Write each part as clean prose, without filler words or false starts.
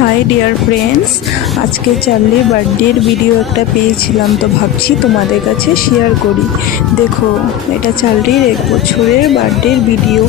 High dear friends, আজকে চার্লির বার্থডের video একটা পেয়েছিলাম, তো ভাবছি তোমাদের কাছে শেয়ার করি। দেখো, এটা চার্লির 1 বছরের বার্থডের ভিডিও।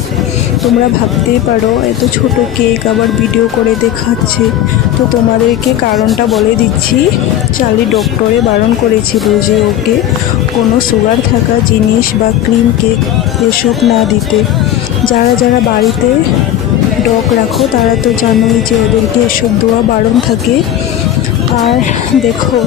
তোমরা ভাবতেই পারো এত ছোট কেক আবার ভিডিও করে দেখাচ্ছে। তো তোমাদেরকে কারণটা বলে দিচ্ছি। চার্লি ডক্টরে বারণ করেছিল যে ওকে কোনো সুগার থাকা জিনিস বা ক্রিম কেক এসব না দিতে। যারা যারা বাড়িতে ডগ রাখো তারা তো জানোই যে ওদেরকে এসব দেওয়া বারণ থাকে। আর দেখো,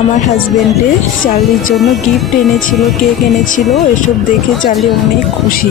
আমার হাজব্যান্ডে চার্লির জন্য গিফট এনেছিল, কেক এনেছিল। এসব দেখে চার্লি অনেক খুশি,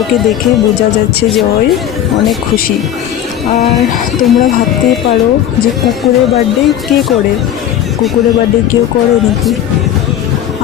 ওকে দেখে বোঝা যাচ্ছে যে ওই অনেক খুশি। আর তোমরা ভাবতেই পারো যে কুকুরের বার্থডে কে করে? কুকুরের বার্থডে কেউ করে নাকি?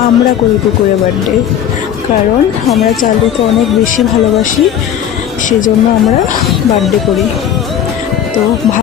আমরা করি কুকুরের বার্থডে, কারণ আমরা চার্লিকে অনেক বেশি ভালোবাসি, সেজন্য আমরা বার্থডে করি। তো